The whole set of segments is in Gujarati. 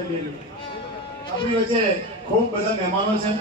આપણી વચ્ચે ખૂબ બધા મહેમાનો છે.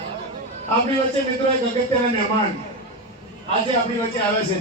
આપણી વચ્ચે મિત્રો એક અગત્યના મહેમાન આજે આપણી વચ્ચે આવે છે.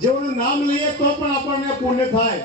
જેઓનું નામ લઈએ તો પણ આપણને પુણ્ય થાય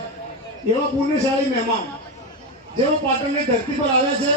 એવા પુણ્યશાળી મહેમાન જેઓ પાટણની ધરતી પર આવે છે.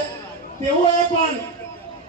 તેઓએ પણ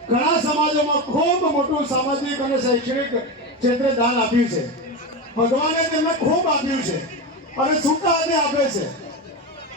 ઘણા સમાજોમાં ખૂબ મોટું સામાજિક અને શૈક્ષણિક ક્ષેત્રે દાન આપ્યું છે. ભગવાને તેમને ખૂબ આપ્યું છે અને છૂટા હાથે આપે છે.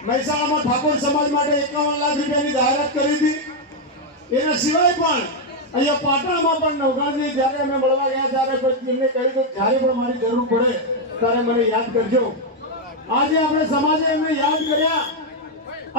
મહેસાણામાં ઠાકોર સમાજ માટે 51 લાખ રૂપિયાની જાહેરાત કરી હતી. એના સિવાય પણ અહીંયા પાટણમાં પણ નવઘણજી જ્યારે અમે મળવા ગયા ત્યારે એમને કહ્યું કે જ્યારે પણ મારી જરૂર પડે ત્યારે મને યાદ કરજો. આજે આપણે સમાજે એમને યાદ કર્યા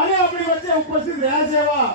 અને આપણી વચ્ચે ઉપસ્થિત રહ્યા છે એવા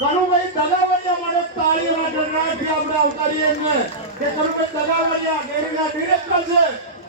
કનુભાઈ દગાવડિયા માટે તાળીઓના ગણરાજથી આપણે આવકારીએ એમને કે કનુભાઈ દગાવડિયા ડેરીના ડિરેક્ટર છે.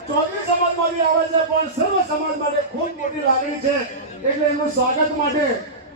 ચૌધરી સમાજમાંથી આવે છે પણ સર્વ સમાજ માટે ખૂબ મોટી લાગણી છે એટલે એમનું સ્વાગત માટે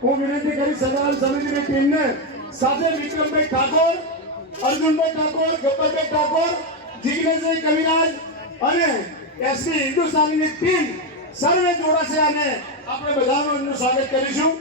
હું વિનંતી કરી સદાનંદ સમિતિની ટીમને સાથે વિક્રમભાઈ ઠાકોર, અર્જુનભાઈ ઠાકોર, ગબ્બરભાઈ ઠાકોર, જિગ્નેશભાઈ કવિરાજ અને એસપી હિન્દુસ્તાનીની ટીમ સર્વે જોડાશે અને આપણે બધાનું એમનું સ્વાગત કરીશું.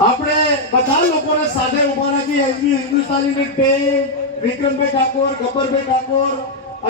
આપણે બધા લોકોને સાથે ઉભા રાખી એસપી હિન્દુસ્તાનીની ટીમ, વિક્રમભાઈ ઠાકોર, ગબ્બરભાઈ ઠાકોર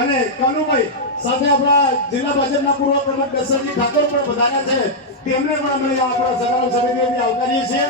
અને કનુભાઈ સાથે આપણા જિલ્લા ભાજપના પૂર્વ પ્રમુખ દશરથજી ઠાકોર પણ બધાના છે. તેમને પણ અમે આપણા સદાનંદ સમિતિથી આવકારીએ છીએ.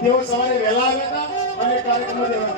તેઓ સવારે વહેલા આવ્યા હતા અને કાર્યક્રમમાં જવા.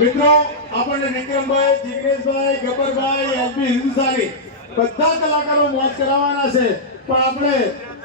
મિત્રો આપણને વિક્રમભાઈ, જિગ્નેશભાઈ, ગબ્બરભાઈ, એસપી હિન્દુસ્તાની બધા કલાકારો મોજ કરાવવાના છે. પણ આપણે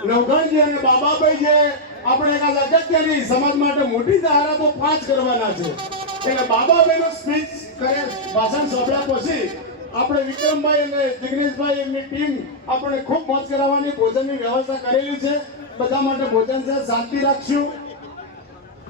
નવઘણજી અને બાબાભાઈ જે આપણે એક અગત્યની સમાજ માટે મોટી જાહેરાતો 5 કરવાના છે. એટલે બાબાભાઈનું સ્પીચ કરે ભાષણ સોંપ્યા પછી આપણે વિક્રમભાઈ અને જિગ્નેશભાઈ એમની ટીમ આપણે ખૂબ મોજ કરાવવાની ભોજનની વ્યવસ્થા કરેલી છે. બધા માટે ભોજન છે, શાંતિ રાખશું.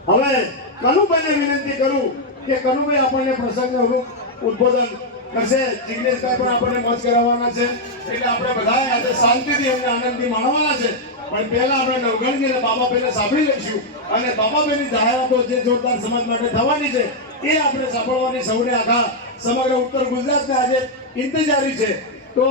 હવે કનુભાઈને વિનંતી કરું કે કનુભાઈ આપણને પ્રસંગનું ઉદ્બોધન કરશે. જિગ્નેશભાઈ પણ આપણને મોજ કરાવવાના છે એટલે આપણે બધાએ આજે શાંતિથી એમને આનંદથી માણવાના છે. પણ પહેલા આપણે નવઘણજી અને બાબાભાઈને સાંભળી લઈશું અને બાબાભાઈની જાહેરાતો જે જોરદાર સમાજ માટે થવાની છે એ આપણે સાંભળવાની સૌને આખા સમગ્ર ઉત્તર ગુજરાતને આજે ઇંતજારી છે. તો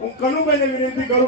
હું કનુભાઈને વિનંતી કરું